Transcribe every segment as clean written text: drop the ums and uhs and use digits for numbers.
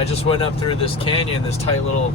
I just went up through this canyon, this tight little,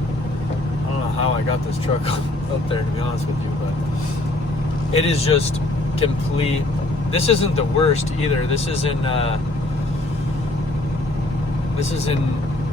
I don't know how I got this truck up there, to be honest with you, but it is just complete. This isn't the worst either. This is in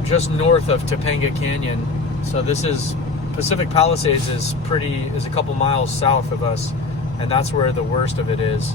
just north of Topanga Canyon. So this is Pacific Palisades is a couple miles south of us, and that's where the worst of it is.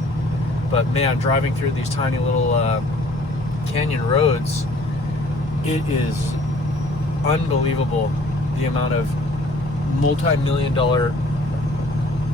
But man, driving through these tiny little canyon roads, it is unbelievable the amount of multi-million-dollar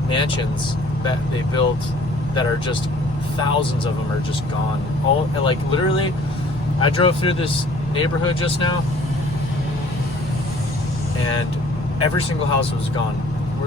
mansions that they built that are just, thousands of them are just gone. All, like, literally, I drove through this neighborhood just now, and every single house was gone.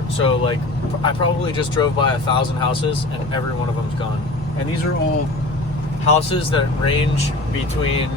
So, like, I probably just drove by 1,000 houses, and every one of them's gone. And these are all houses that range between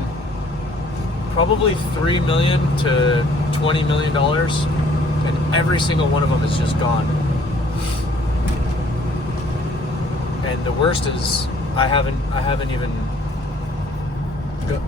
probably $3 million to $20 million, and every single one of them is just gone. And the worst is I haven't even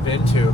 been to.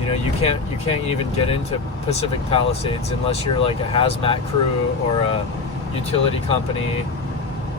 You know, you can't even get into Pacific Palisades unless you're like a hazmat crew or a utility company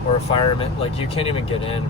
or a fireman. Like, you can't even get in.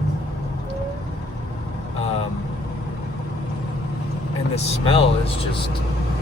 And the smell is just,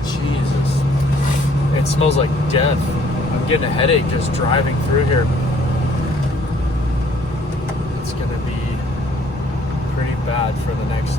Jesus. It smells like death. I'm getting a headache just driving through here. It's gonna be pretty bad for the next,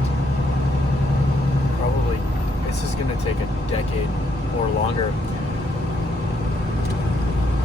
probably, this is gonna take a decade or longer.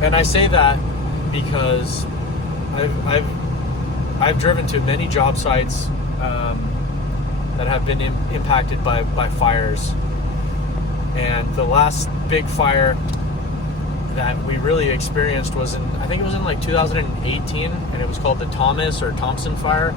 And I say that because I've driven to many job sites that have been impacted by fires. And the last big fire that we really experienced was I think it was in like 2018, and it was called the Thomas or Thompson fire.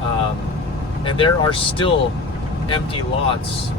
And there are still empty lots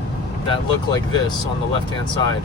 that look like this on the left-hand side.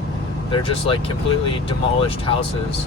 They're just like completely demolished houses,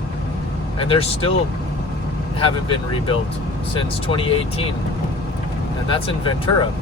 and they're still haven't been rebuilt since 2018, and that's in Ventura.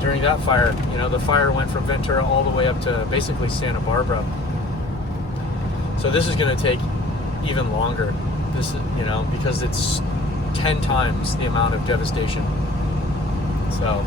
During that fire, you know, the fire went from Ventura all the way up to basically Santa Barbara. So this is going to take even longer. This is, you know, because it's 10 times the amount of devastation. So,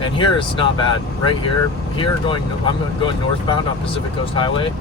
and here it's not bad. Right here I'm going northbound on Pacific Coast Highway.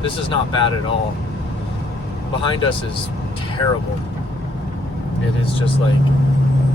This is not bad at all. Behind us is terrible. It is just like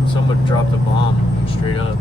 someone dropped a bomb straight up.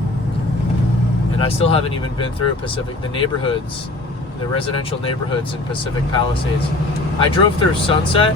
And I still haven't even been through the neighborhoods, the residential neighborhoods in Pacific Palisades. I drove through Sunset,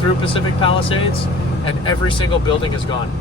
through Pacific Palisades, and every single building is gone.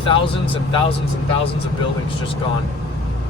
Thousands and thousands and thousands of buildings just gone.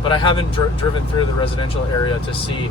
But I haven't driven through the residential area to see.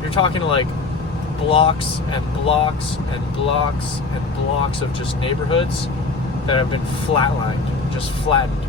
You're talking like blocks and blocks and blocks and blocks of just neighborhoods that have been flatlined, just flattened.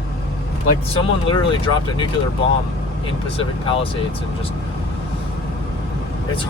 Like someone literally dropped a nuclear bomb in Pacific Palisades, and just, it's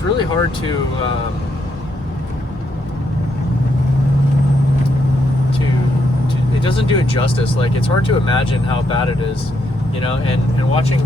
really hard to it doesn't do it justice. Like, it's hard to imagine how bad it is, you know, and watching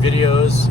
videos,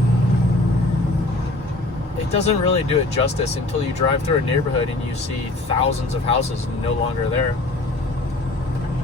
it doesn't really do it justice until you drive through a neighborhood and you see thousands of houses no longer there.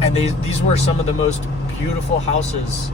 And these were some of the most beautiful houses.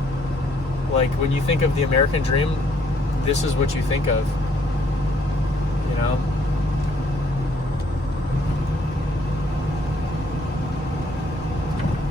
Like, when you think of the American dream, this is what you think of, you know?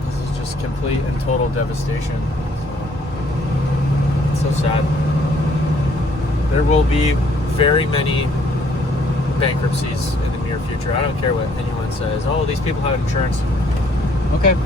This is just complete and total devastation. So, it's so sad. There will be very many bankruptcies in the near future. I don't care what anyone says. Oh, these people have insurance. Okay.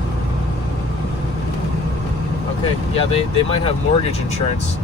Okay, yeah, they might have mortgage insurance,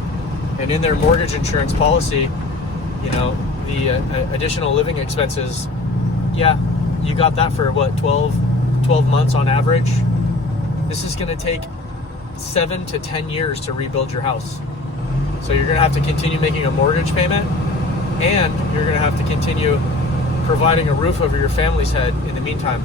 and in their mortgage insurance policy, you know, the additional living expenses, yeah, you got that for what, 12 months on average? This is going to take 7 to 10 years to rebuild your house. So you're going to have to continue making a mortgage payment, and you're going to have to continue providing a roof over your family's head in the meantime.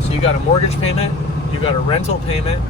So you got a mortgage payment, you got a rental payment,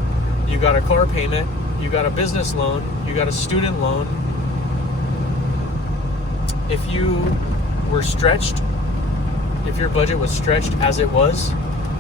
you got a car payment, you got a business loan, you got a student loan, if you were stretched, if your budget was stretched as it was,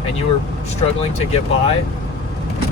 and you were struggling to get by,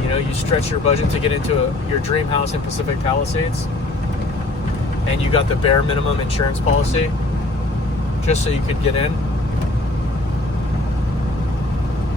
you know, you stretch your budget to get into your dream house in Pacific Palisades, and you got the bare minimum insurance policy just so you could get in,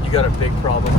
you got a big problem.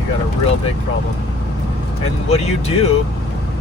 You got a real big problem. And what do you do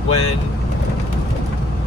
when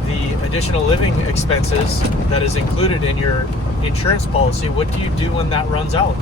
the additional living expenses that is included in your insurance policy, what do you do when that runs out?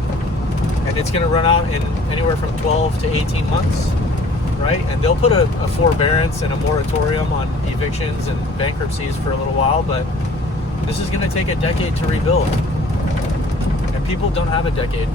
And it's going to run out in anywhere from 12 to 18 months, right? And they'll put a forbearance and a moratorium on evictions and bankruptcies for a little while, but this is going to take a decade to rebuild. And people don't have a decade.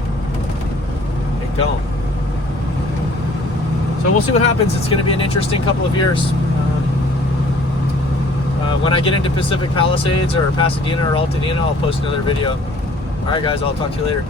They don't. So we'll see what happens. It's going to be an interesting couple of years. When I get into Pacific Palisades or Pasadena or Altadena, I'll post another video. All right, guys, I'll talk to you later.